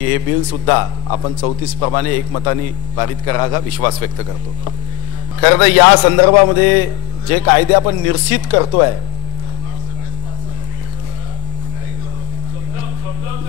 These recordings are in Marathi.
हे बिल सुद्धा आपण 34 प्रमाणे एकमताने पारित करायचा विश्वास व्यक्त करतो। खरं तर या संदर्भामध्ये जे कायदे आपण निरसित करतोय,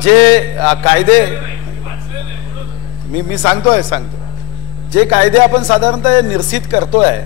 जे कायदे मी सांगतो जे कायदे आपण साधारणतः निरसित करतोय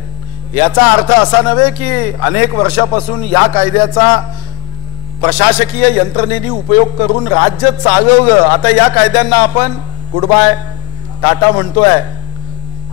याचा अर्थ असा नव्हे की अनेक वर्षापासून या कायद्याचा प्रशासकीय यंत्रणेने उपयोग करून राज्य चालवलं, आता या कायद्यांना आपण गुड बाय टाटा म्हणतोय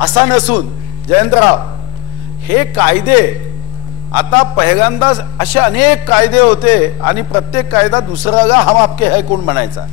असा नसून, जयंतराव हे कायदे आता पहिल्यांदा असे अनेक कायदे होते आणि प्रत्येक कायदा दुसऱ्याला हम आपके है कोण म्हणायचा।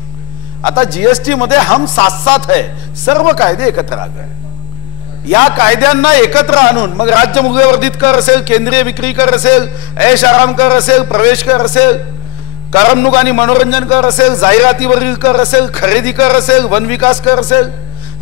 आता जीएसटी मध्ये हम साथ साथ है, सर्व कायदे एकत्र आ गए। या कायद्यांना एकत्र आणून मग राज्य मूल्यवर्धित कर असेल, केंद्रीय विक्री कर असेल, ऐश आराम कर असेल, प्रवेश कर असेल, करमणूक आणि मनोरंजन कर असेल, जाहिरातीवरील कर असेल, खरेदी कर असेल, वन विकास कर असेल,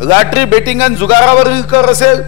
लॉटरी बेटिंग आणि जुगारावरील कर असेल,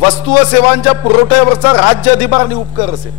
वस्तू व सेवांच्या पुरवठ्यावरचा राज्य अधिभार आणि उपकर असेल,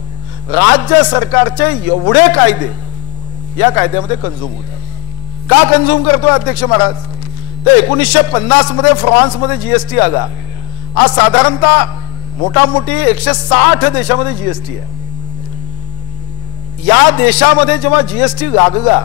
राज्य सरकारचे एवढे कायदे या कायद्यामध्ये कंझ्युम होतात। का कंझ्युम करतोय अध्यक्ष महाराज? तर 1950 मध्ये फ्रान्स मध्ये जीएसटी आला, आज साधारणतः मोठी 160 देशामध्ये जीएसटी आहे। या देशामध्ये जेव्हा जीएसटी लागला,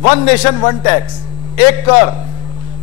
वन नेशन वन टॅक्स, एक कर,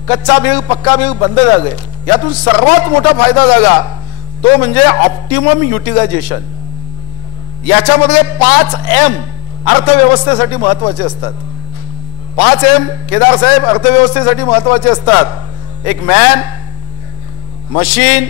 कच्चा बिल पक्का बिल बंद झाले, यातून सर्वात मोठा फायदा झाला तो म्हणजे ऑप्टिमम युटिलायझेशन। याच्यामध्ये 5M अर्थव्यवस्थेसाठी महत्वाचे असतात। 5M केदार साहेब अर्थव्यवस्थेसाठी महत्वाचे असतात। एक मॅन, मशीन,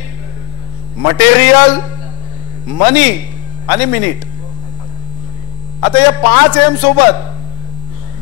मटेरियल, मनी आणि मिनिट। आता या 5M सोबत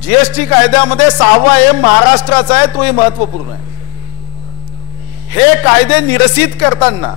जीएसटी कायद्यामध्ये 6वा M महाराष्ट्राचा आहे, तोही महत्वपूर्ण आहे। हे कायदे निरसित करताना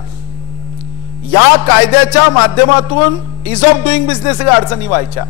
या कायद्याच्या माध्यमातून इज ऑफ डुईंग बिझनेसला अडचणी व्हायच्या।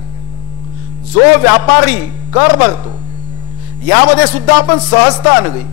जो व्यापारी कर भरतो यामध्ये सुद्धा आपण सहजता आणली।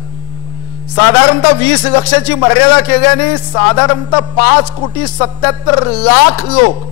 साधारणतः 20 लक्षाची मर्यादा केल्याने साधारणतः 5,77,00,000 लोक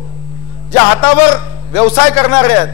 जे हातावर व्यवसाय करणारे आहेत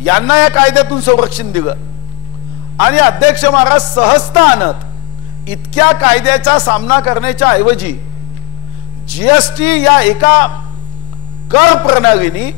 यांना या कायद्यातून संरक्षण दिलं। आणि अध्यक्ष महाराज सहजता आणत इतक्या कायद्याचा सामना करण्याच्या ऐवजी जीएसटी या एका कर प्रणालीने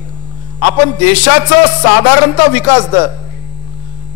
आपण देशाचा साधारणतः विकास दर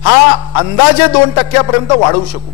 हा अंदाजे 2% वाढवू शकू,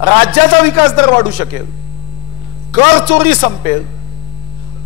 राज्याचा विकास दर वाढू शकेल, कर चोरी संपेल,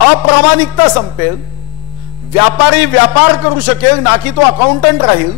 अप्रामाणिकता संपेल, व्यापारी व्यापार करू शकेल ना की तो अकाउंटंट राहील,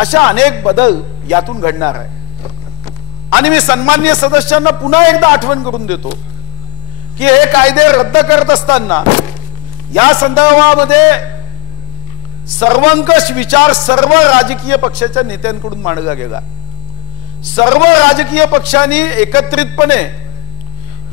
अशा अनेक बदल यातून घडणार आहे। आणि मी सन्माननीय सदस्यांना पुन्हा एकदा आठवण करून देतो की हे कायदे रद्द करत असताना या संदर्भामध्ये सर्वंकष विचार सर्व राजकीय पक्षाच्या नेत्यांकडून मांडला गेला। सर्व राजकीय पक्षांनी एकत्रितपणे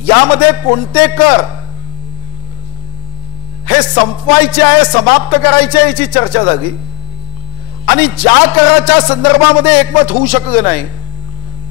यामध्ये कोणते कर हे संपवायचे आहे, समाप्त करायचे याची चर्चा झाली। आणि ज्या कराच्या संदर्भामध्ये एकमत होऊ शकलं नाही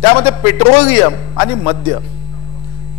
त्यामध्ये पेट्रोलियम आणि मद्य,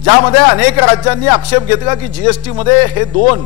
ज्यामध्ये अनेक राज्यांनी आक्षेप घेतला की जीएसटी मध्ये हे 2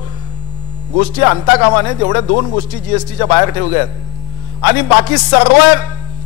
गोष्टी आणता कामा नयेत, एवढ्या 2 गोष्टी जीएसटीच्या बाहेर ठेवल्यात आणि बाकी सर्व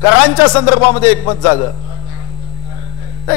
करांच्या संदर्भामध्ये एकमत झालं।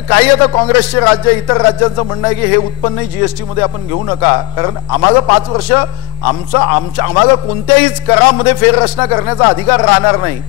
काही आता काँग्रेसचे राज्य, इतर राज्यांचं म्हणणं आहे की हे उत्पन्न जीएसटी मध्ये आपण घेऊ नका, कारण आम्हाला 5 वर्ष आम्हाला कोणत्याहीच करामध्ये फेररचना करण्याचा अधिकार राहणार नाही,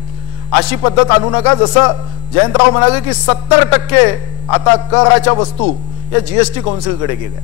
अशी पद्धत आणू नका। जसं जयंतराव म्हणाले की 70% आता कराच्या वस्तू या जीएसटी काउन्सिलकडे गेल्या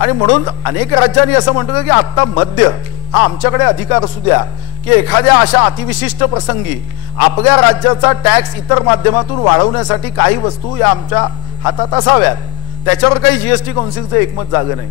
आणि म्हणून अनेक राज्यांनी असं म्हटलं की आता मद्य हा आमच्याकडे अधिकार असू द्या की एखाद्या अशा अतिविशिष्ट प्रसंगी आपल्या राज्याचा टॅक्स इतर माध्यमातून वाढवण्यासाठी काही वस्तू या आमच्या हातात असाव्यात। त्याच्यावर काही जीएसटी काउन्सिलचं एकमत झालं नाही,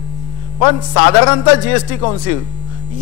पण साधारणतः जीएसटी काउन्सिल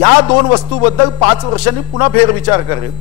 या 2 वस्तूबद्दल 5 वर्षांनी पुन्हा फेरविचार करेल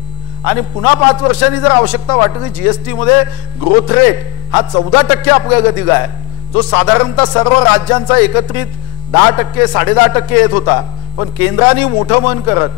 आणि पुन्हा 5 वर्षांनी जर आवश्यकता वाटली, जीएसटी मध्ये ग्रोथ रेट हा 14% आपल्याला दिला आहे, जो साधारणतः सर्व राज्यांचा एकत्रित 10%, 10.5% येत होता, पण केंद्राने मोठं मन करत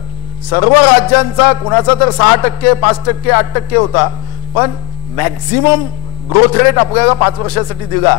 सर्व राज्यांचा कुणाचा तर 6%, 5%, 8% होता, पण मॅक्झिमम ग्रोथ रेट आपल्याला 5 वर्षासाठी दिला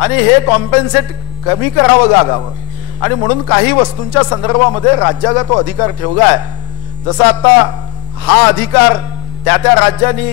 आणि हे कॉम्पेन्सेट कमी करावं लागावं आणि म्हणून काही वस्तूंच्या संदर्भामध्ये राज्याला तो अधिकार ठेवला आहे। जसं आता हा अधिकार त्या राज्यांनी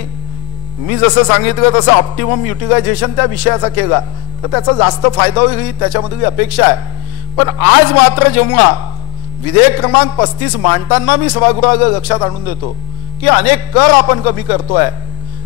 मी जसं सांगितलं तसं ऑप्टिमम युटिलायझेशन त्या विषयाचा केला तर त्याचा जास्त फायदा होईल त्याच्यामध्ये अपेक्षा आहे। पण आज मात्र जेव्हा विधेयक क्रमांक 35 मांडताना मी सभागृहाला लक्षात आणून देतो की अनेक कर आपण कमी करतोय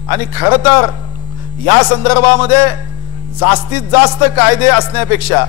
आणि खर तर या संदर्भामध्ये जास्तीत जास्त कायदे असण्यापेक्षा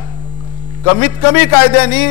कमीत कमी कायद्यांनी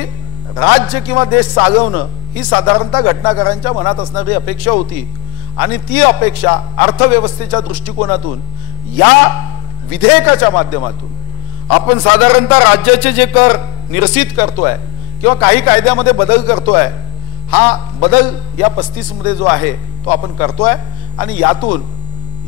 राज्य किंवा देश चालवणं ही साधारणतः घटनाकारांच्या मनात असणारी अपेक्षा होती आणि ती अपेक्षा अर्थव्यवस्थेच्या दृष्टिकोनातून या विधेयकाच्या माध्यमातून आपण साधारणतः राज्याचे जे कर निरसित करतोय किंवा काही कायद्यामध्ये बदल करतोय, हा बदल या 35 मध्ये जो आहे तो आपण करतोय आणि यातून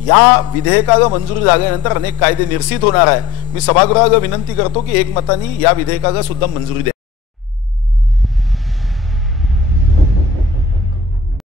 या विधेयकाला मंजुरी झाल्यानंतर अनेक कायदे निरसित होणार आहे। मी सभागृहाला विनंती करतो की एकमताने या विधेयकाला सुद्धा मंजुरी द्या।